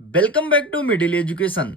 Welcome back to middle education.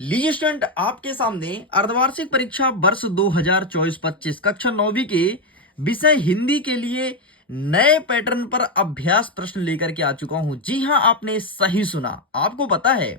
लीजिए student, आपके सामने अर्धवार्षिक परीक्षा वर्ष 2024-25 कक्षा 9वीं के विषय हिंदी के लिए नए पैटर्न पर अभ्यास प्रश्न लेकर के आ चुका हूं। जी हां, आपने सही सुना। आपको पता है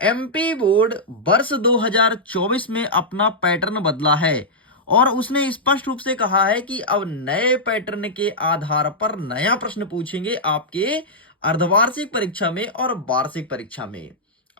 एमपी बोर्ड वर्ष 2024 में अपना पैटर्न बदला है और उसने स्पष्ट रूप से कहा है कि अब नए पैटर्न के आधार पर नया प्रश्न पूछेंगे आपके अर्धवार्षिक परीक्षा में और वार्षिक परीक्षा में।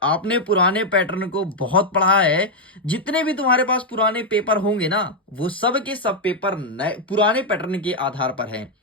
आपने पुराने पैटर्न को बहुत पढ़ा है। जितने भी तुम्हारे पास पुराने पेपर होंगे ना, वो सब के सब पेपर नए पुराने पैटर्न के आधार पर हैं।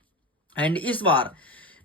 एंड इस बार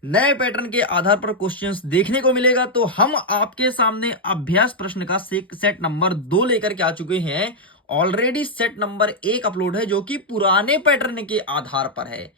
नए पैटर्न के आधार पर क्वेश्चंस देखने को मिलेगा। तो हम आपके सामने अभ्यास प्रश्न का सेट नंबर 2 लेकर के आ चुके हैं। ऑलरेडी सेट नंबर 1 अपलोड है जो कि पुराने पैटर्न के आधार पर है।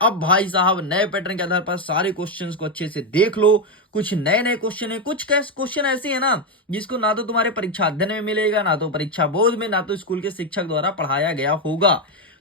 अब भाई साहब, नए पैटर्न के आधार पर सारे क्वेश्चंस को अच्छे से देख लो। कुछ नए नए क्वेश्चन है, कुछ क्वेश्चन ऐसे है ना जिसको ना तो तुम्हारे परीक्षा अध्ययन में मिलेगा, ना तो परीक्षा बोर्ड में, ना तो स्कूल के शिक्षक द्वारा पढ़ाया गया होगा।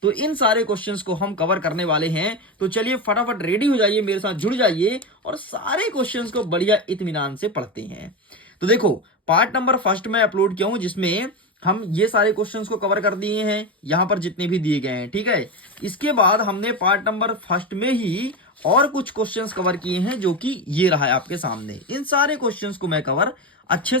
तो इन सारे क्वेश्चंस को हम कवर करने वाले हैं। तो चलिए फटाफट रेडी हो जाइए, मेरे साथ जुड़ जाइए और सारे क्वेश्चंस को बढ़िया इत्मीनान से पढ़ते हैं। तो देखो, पार्ट नंबर फर्स्ट में अपलोड किया हूं जिसमें हम ये सारे क्वेश्चंस को कवर कर दिए हैं, यहां पर जितने भी दिए गए हैं। ठीक है, इसके बाद हमने पार्ट नंबर फर्स्ट में ही और कुछ क्वेश्चंस कवर किए हैं जो कि ये रहा है आपके सामने। इन सारे क्वेश्चंस को मैं कवर अच्छे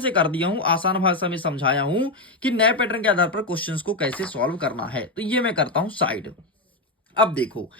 से कर दिया हूं, आसान भाषा में समझाया हूं कि नए पैटर्न के आधार पर क्वेश्चंस को कैसे सॉल्व करना है। तो ये मैं करता हूं साइड। अब देखो,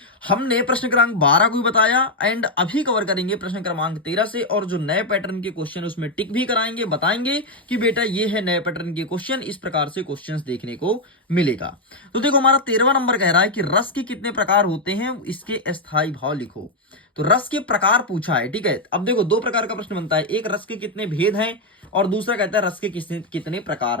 हमने प्रश्न क्रमांक 12 को भी बताया एंड अभी कवर करेंगे प्रश्न क्रमांक 13 से, और जो नए पैटर्न के क्वेश्चन उसमें टिक भी कराएंगे, बताएंगे कि बेटा ये है नए पैटर्न के क्वेश्चन, इस प्रकार से क्वेश्चंस देखने को मिलेगा। तो देखो, हमारा 13वां नंबर कह रहा है कि रस के कितने प्रकार होते हैं, इसके अस्थायी भाव लिखो। तो रस के प्रकार पूछा है। ठीक है, अब देखो, दो प्रकार का प्रश्न बनता है, एक रस के कितने भेद हैं और दूसरा कहता है रस के कितने प्रकार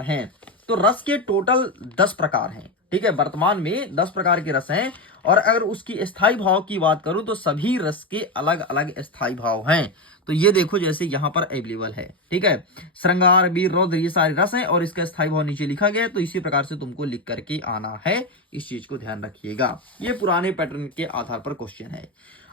हैं। तो रस के टोटल 10 प्रकार हैं। ठीक है, वर्तमान में 10 प्रकार के रस हैं और अगर उसकी स्थायी भाव की बात करूं तो सभी रस के अलग अलग स्थायी भाव हैं। तो ये देखो, जैसे यहां पर अवेलेबल है। ठीक है, श्रृंगार, वीर, रौद्र, ये सारे रस हैं और इसका स्थायी भाव नीचे लिखा गया है। तो इसी प्रकार से तुमको लिख करके आना है, इस चीज को ध्यान रखिएगा। ये पुराने पैटर्न के आधार पर क्वेश्चन है।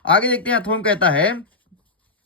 आगे देखते हैं। अथर्व कहता है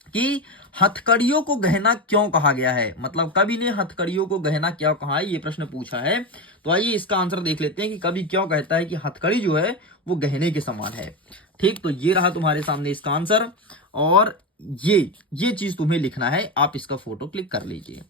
कि हथकड़ियों को गहना क्यों कहा गया है, मतलब कवि ने हथकड़ियों को गहना क्यों कहा है, ये प्रश्न पूछा है। तो आइए इसका आंसर देख लेते हैं कि कवि क्यों कहता है कि हथकड़ी जो है वो गहने के समान है। ठीक, तो ये रहा तुम्हारे सामने इसका आंसर और ये चीज तुम्हें लिखना है। आप इसका फोटो क्लिक कर लीजिए।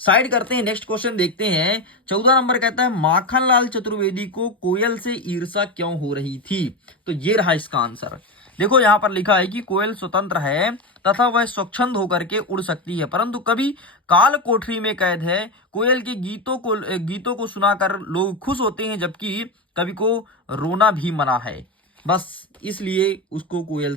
साइड करते हैं, नेक्स्ट क्वेश्चन देखते हैं। 14 नंबर कहता है माखनलाल चतुर्वेदी को कोयल से ईर्षा क्यों हो रही थी। तो ये रहा इसका आंसर। देखो, यहां पर लिखा है कि कोयल स्वतंत्र है तथा वह स्वच्छंद होकर के उड़ सकती है, परंतु कभी काल कोठरी में कैद है। कोयल के गीतों को सुनाकर लोग खुश होते हैं, जबकि कवि को रोना भी मना है। बस इसलिए उसको कोयल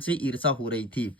से ईर्षा हो रही थी।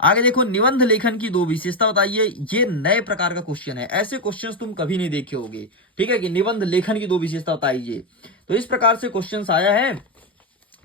आगे देखो, निबंध लेखन की दो विशेषता बताइए। ये नए प्रकार का क्वेश्चन है, ऐसे क्वेश्चंस तुम कभी नहीं देखे होगे। ठीक है, कि निबंध लेखन की दो विशेषता बताइए। तो इस प्रकार से क्वेश्चंस आया है।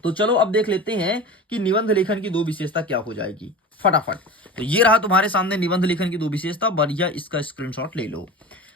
तो चलो अब देख लेते हैं कि निबंध लेखन की दो विशेषता क्या हो जाएगी फटाफट। तो ये रहा तुम्हारे सामने निबंध लेखन की दो विशेषता, बढ़िया इसका स्क्रीनशॉट ले लो।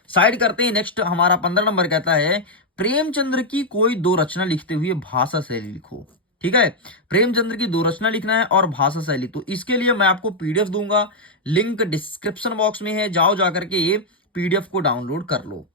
साइड करते हैं। नेक्स्ट हमारा 15 नंबर कहता है प्रेमचंद्र की कोई दो रचना लिखते हुए भाषा शैली लिखो। ठीक है, प्रेमचंद्र की दो रचना लिखना है और भाषा शैली। तो इसके लिए मैं आपको पीडीएफ दूंगा, लिंक डिस्क्रिप्शन बॉक्स में है, जाओ जाकर के ये पीडीएफ को डाउनलोड कर लो।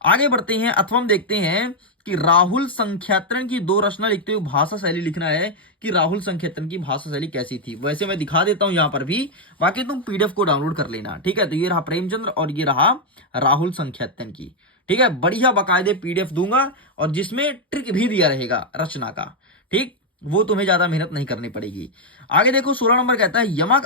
आगे बढ़ते हैं। अथवा हम देखते हैं कि राहुल संख्यातन की दो रचना लिखते हुए भाषा शैली लिखना है कि राहुल संख्यातन की भाषा शैली कैसी थी। वैसे मैं दिखा देता हूं यहां पर भी, बाकी तुम पीडीएफ को डाउनलोड कर लेना। ठीक है, तो ये रहा प्रेमचंद्र और ये रहा राहुल संख्यातन की। ठीक है, बढ़िया बाकायदे पीडीएफ दूंगा और जिसमें ट्रिक भी दिया रहेगा रचना का। ठीक, वो तुम्हें ज्यादा मेहनत नहीं करनी पड़ेगी। आगे देखो, 16 नंबर कहता है यमक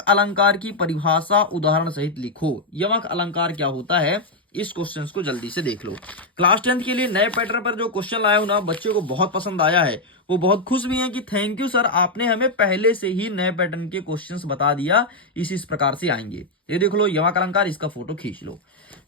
अलंकार की परिभाषा उदाहरण सहित लिखो। यमक अलंकार क्या होता है, इस क्वेश्चंस को जल्दी से देख लो। क्लास 10 के लिए नए पैटर्न पर जो क्वेश्चन लाया हूं ना, बच्चे को बहुत पसंद आया है। वो बहुत खुश भी हैं कि थैंक यू सर, आपने हमें पहले से ही नए पैटर्न के क्वेश्चंस बता दिया, इस प्रकार से आएंगे। ये देख लो यमक अलंकार, इसका फोटो खींच लो।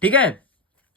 ठीक है,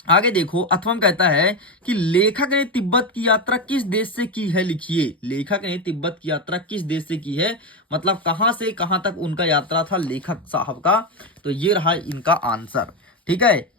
आगे देखो, अथवम कहता है कि लेखक ने तिब्बत की यात्रा किस देश से की है, लिखिए। लेखक ने तिब्बत की यात्रा किस देश से की है, मतलब कहां से कहां तक उनका यात्रा था लेखक साहब का। तो ये रहा इनका आंसर। ठीक है,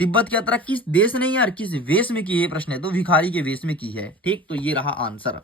तिब्बत की यात्रा किस देश ने यार किस वेश में की है, प्रश्न है तो भिखारी के वेश में की है। ठीक, तो ये रहा आंसर।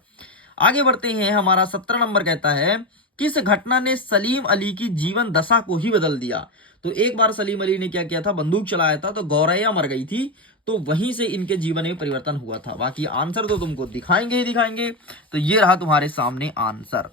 आगे बढ़ते हैं। हमारा 17 नंबर कहता है किस घटना ने सलीम अली की जीवन दशा को ही बदल दिया। तो एक बार सलीम अली ने क्या किया था, बंदूक चलाया था, तो गौरैया मर गई थी, तो वहीं से इनके जीवन में परिवर्तन हुआ था। बाकी आंसर तो तुमको दिखाएंगे ही दिखाएंगे। तो ये रहा तुम्हारे सामने आंसर,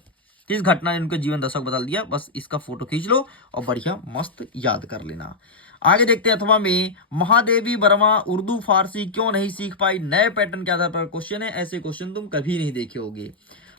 किस घटना ने उनका जीवन दशक बदल दिया। बस इसका फोटो खींच लो और बढ़िया मस्त याद कर लेना। आगे देखते हैं अथवा में, महादेवी वर्मा उर्दू फारसी क्यों नहीं सीख पाई, नए पैटर्न के आधार पर क्वेश्चन है। ऐसे क्वेश्चन तुम कभी नहीं देखे होगे,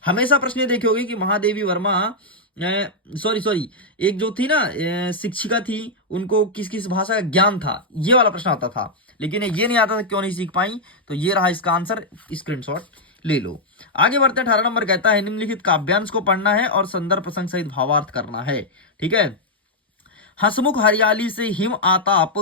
हमेशा प्रश्न ये देखे होगे कि महादेवी वर्मा, सॉरी एक जो थी ना शिक्षिका थी, उनको किस किस भाषा का ज्ञान था, ये वाला प्रश्न आता था, लेकिन ये नहीं आता था क्यों नहीं सीख पाई। तो ये रहा इसका आंसर, स्क्रीनशॉट ले लो। आगे बढ़ते हैं, 18 नंबर कहता है निम्नलिखित काव्यांश को पढ़ना है और संदर्भ प्रसंग सहित भावार्थ करना है। ठीक है। हसमुख हरियाली से हिम आताप,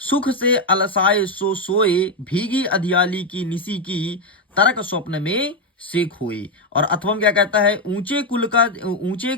सुख से अलसाए सो सोए, भीगी अधियाली की निसी की, तरक स्वप्न में सेख हुए। और अथवा क्या कहता है, ऊंचे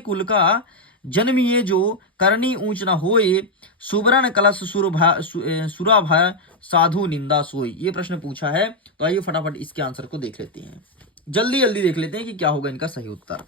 कुल का जन्मिए जो, करनी ऊंच न होए, सुवर्ण कलश सुराभा साधु निंदा सोई। ये प्रश्न पूछा है, तो आइए फटाफट इसके आंसर को देख लेते हैं, जल्दी जल्दी देख लेते हैं कि क्या होगा इनका सही उत्तर।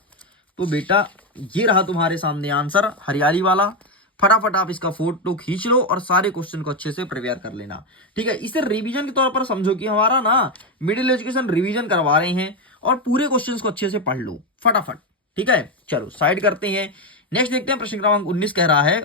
तो बेटा ये रहा तुम्हारे सामने आंसर, हरियाली वाला। फटाफट आप इसका फोटो खींच लो और सारे क्वेश्चन को अच्छे से प्रिपेयर कर लेना। ठीक है, इसे रिवीजन के तौर पर समझो कि हमारा ना मिडिल एजुकेशन रिवीजन करवा रहे हैं, और पूरे क्वेश्चंस को अच्छे से पढ़ लो फटाफट। ठीक है, चलो साइड करते हैं, नेक्स्ट देखते हैं। प्रश्न क्रमांक 19 कह रहा है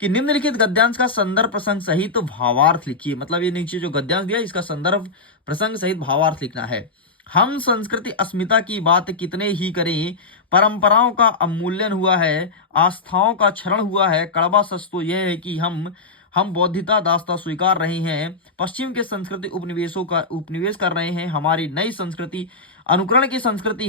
कि निम्नलिखित गद्यांश का संदर्भ प्रसंग सहित तो भावार्थ लिखिए। मतलब ये नीचे जो गद्यांश दिया इसका संदर्भ प्रसंग सहित भावार्थ लिखना है। हम संस्कृति अस्मिता की बात कितने ही करें, परंपराओं का अवमूल्यन हुआ है, आस्थाओं का क्षरण हुआ है, कड़वा सच तो यह है कि हम बौद्धिकता दास्ता स्वीकार रहे हैं, पश्चिम के संस्कृति उपनिवेश कर रहे हैं, हमारी नई संस्कृति अनुकरण की संस्कृति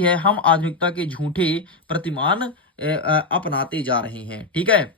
है, हम आधुनिकता के झूठे प्रतिमान अपनाते जा रहे हैं। ठीक है,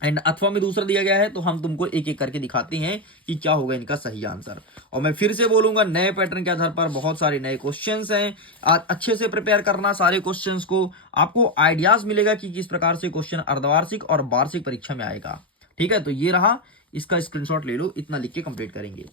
एंड अथवा में दूसरा दिया गया है, तो हम तुमको एक एक करके दिखाते हैं कि क्या होगा इनका सही आंसर। और मैं फिर से बोलूंगा, नए पैटर्न के आधार पर बहुत सारे नए क्वेश्चंस हैं, आज अच्छे से प्रिपेयर करना सारे क्वेश्चंस को, आपको आइडियाज मिलेगा कि किस प्रकार से क्वेश्चन अर्धवार्षिक और वार्षिक परीक्षा में आएगा। ठीक है, तो ये रहा, इसका स्क्रीनशॉट ले लो, इतना लिख के कंप्लीट करेंगे।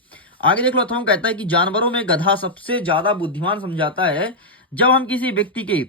आगे देख लो, अथवा कहता है कि जानवरों में गधा सबसे ज्यादा बुद्धिमान समझाता है। जब हम किसी व्यक्ति के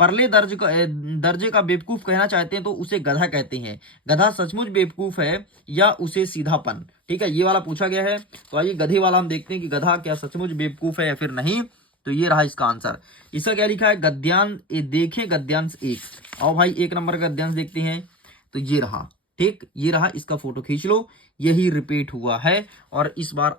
परले दर्जे का बेवकूफ कहना चाहते हैं तो उसे गधा कहते हैं। गधा सचमुच बेवकूफ है या उसे सीधापन। ठीक है, ये वाला पूछा गया है, तो आइए गधे वाला हम देखते हैं कि गधा क्या सचमुच बेवकूफ है या फिर नहीं। तो ये रहा इसका आंसर। इसका क्या लिखा है, गद्यांश देखें, गद्यांश 1। आओ भाई 1 नंबर का गद्यांश देखते हैं, तो ये रहा। ठीक, ये रहा, इसका फोटो खींच लो, यही रिपीट हुआ है, और इस बार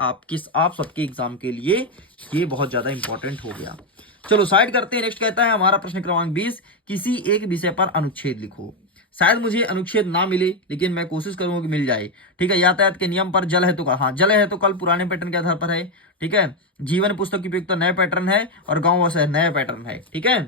आप सबके एग्जाम के लिए ये बहुत ज्यादा इंपॉर्टेंट हो गया। चलो साइड करते हैं, नेक्स्ट कहता है हमारा प्रश्न क्रमांक 20, किसी एक विषय पर अनुच्छेद लिखो। शायद मुझे अनुच्छेद ना मिले, लेकिन मैं कोशिश करूंगा कि मिल जाए। ठीक है, यातायात के नियम पर, जल है तो हाँ जल है तो कल पुराने पैटर्न के आधार पर है। ठीक है, जीवन पुस्तक की उपयुक्तता नए पैटर्न है, और गांव वैसे नए पैटर्न है। ठीक है,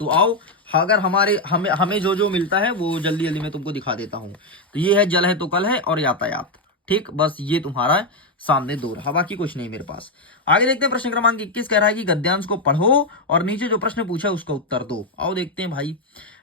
तो आओ, अगर हमें जो जो मिलता है वो जल्दी जल्दी मैं तुमको दिखा देता हूं। तो ये है जल है तो कल है, और यातायात। ठीक, बस ये तुम्हारा सामने 2 रहा, बाकी कुछ नहीं मेरे पास। आगे देखते हैं, प्रश्न क्रमांक 21 कह रहा है कि गद्यांश को पढ़ो और नीचे जो प्रश्न पूछा है उसका उत्तर दो। आओ देखते हैं भाई।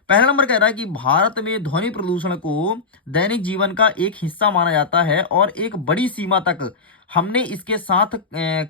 पहला नंबर कह रहा है कि भारत में ध्वनि प्रदूषण को दैनिक जीवन का एक हिस्सा माना जाता है, और एक बड़ी सीमा तक हमने इसके साथ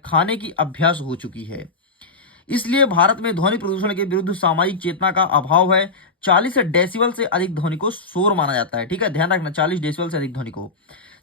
खाने की अभ्यास हो चुकी है। इसलिए भारत में ध्वनि प्रदूषण के विरुद्ध सामाजिक चेतना का अभाव है। 40 डेसिबल से अधिक ध्वनि को शोर माना जाता है। ठीक है, ध्यान रखना, 40 डेसिबल से अधिक ध्वनि को,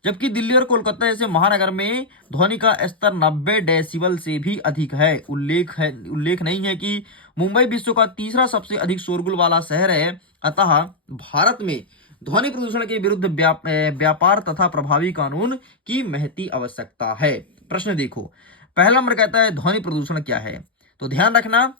जबकि दिल्ली और कोलकाता जैसे महानगर में ध्वनि का स्तर 90 डेसिबल से भी अधिक है। उल्लेख नहीं है कि मुंबई विश्व का तीसरा सबसे अधिक शोरगुल वाला शहर है। अतः भारत में ध्वनि प्रदूषण के विरुद्ध व्यापार तथा प्रभावी कानून की महती आवश्यकता है। प्रश्न देखो, पहला नंबर कहता है ध्वनि प्रदूषण क्या है, तो ध्यान रखना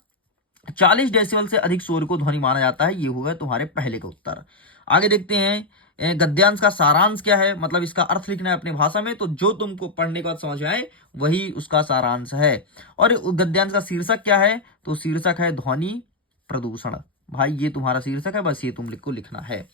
40 डेसिबल से अधिक शोर को ध्वनि माना जाता है। ये होगा तुम्हारे पहले का उत्तर। आगे देखते हैं, गद्यांश का सारांश क्या है, मतलब इसका अर्थ लिखना है अपनी भाषा में, तो जो तुमको पढ़ने के बाद समझ आए वही उसका सारांश है। और गद्यांश का शीर्षक क्या है, तो शीर्षक है ध्वनि प्रदूषण। भाई ये तुम्हारा शीर्षक है, बस ये तुमको लिखना है।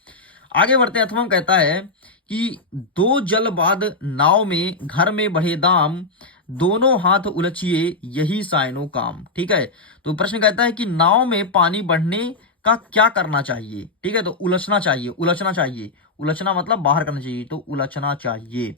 आगे बढ़ते हैं, अथवा कहता है कि 2 जल बाद नाव में, घर में बढ़े दाम, दोनों हाथ उलझिए यही साइनो काम। ठीक है, तो प्रश्न कहता है कि नाव में पानी बढ़ने का क्या करना चाहिए। ठीक है, तो उलझना चाहिए, उलझना चाहिए, उलझना मतलब बाहर करना चाहिए, तो उलझना चाहिए।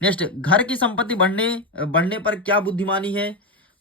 नेक्स्ट, घर की संपत्ति बढ़ने पर क्या बुद्धिमानी है,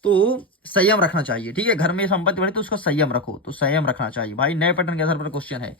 तो संयम रखना चाहिए। ठीक है, घर में संपत्ति बढ़े तो उसका संयम रखो, तो संयम रखना चाहिए। भाई नए पैटर्न के आधार पर क्वेश्चन है।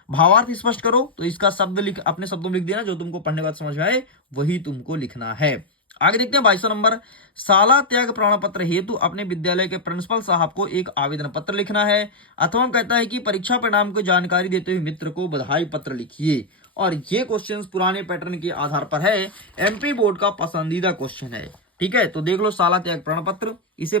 भावार्थ स्पष्ट करो, तो इसका शब्द लिख, अपने शब्दों में लिख देना, जो तुमको पढ़ने के बाद समझ में आए वही तुमको लिखना है। आगे देखते हैं 22वां नंबर, शाला त्याग प्रमाण पत्र हेतु अपने विद्यालय के प्रिंसिपल साहब को एक आवेदन पत्र लिखना है। अथवा कहता है कि परीक्षा परिणाम को जानकारी देते हुए मित्र को बधाई पत्र लिखिए। और ये क्वेश्चंस पुराने पैटर्न के आधार पर है, एमपी बोर्ड का पसंदीदा क्वेश्चन है। ठीक है, तो देख लो, शाला त्याग प्रमाण पत्र, इसे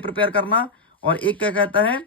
प्रिपेयर करना। और एक क्या कहता है,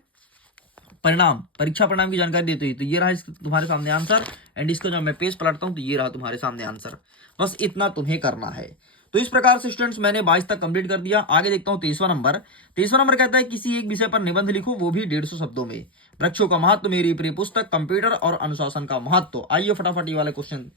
परिणाम, परीक्षा परिणाम की जानकारी देते हुए, तो ये रहा तुम्हारे सामने आंसर। एंड इसको जब मैं पेज पलटता हूं तो ये रहा तुम्हारे सामने आंसर। बस इतना तुम्हें करना है। तो इस प्रकार से स्टूडेंट्स मैंने 22 तक कंप्लीट कर दिया। आगे देखता हूं 23वां नंबर। 23वां नंबर कहता है किसी एक विषय पर निबंध लिखो, वो भी 150 शब्दों में। वृक्षों का महत्व, मेरी प्रिय पुस्तक, कंप्यूटर और अनुशासन का महत्व। आइए फटाफट ये वाले क्वेश्चन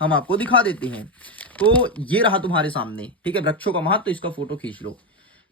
हम आपको दिखा देते हैं। तो ये रहा तुम्हारे सामने, ठीक है, वृक्षों का महत्व, इसका फोटो खींच लो।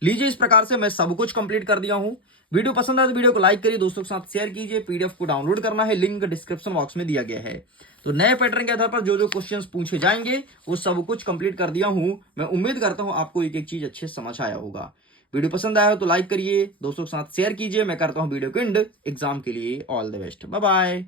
लीजिए, इस प्रकार से मैं सब कुछ कंप्लीट कर दिया हूं। वीडियो पसंद आए तो वीडियो को लाइक करिए, दोस्तों के साथ शेयर कीजिए। पीडीएफ को डाउनलोड करना है, लिंक डिस्क्रिप्शन बॉक्स में दिया गया है। तो नए पैटर्न के आधार पर जो जो क्वेश्चंस पूछे जाएंगे वो सब कुछ कंप्लीट कर दिया हूं। मैं उम्मीद करता हूं आपको एक एक चीज अच्छे से समझ आया होगा। वीडियो पसंद आया हो तो लाइक करिए, दोस्तों के साथ शेयर कीजिए। मैं करता हूं वीडियो को एंड। एग्जाम के लिए all the best, bye bye.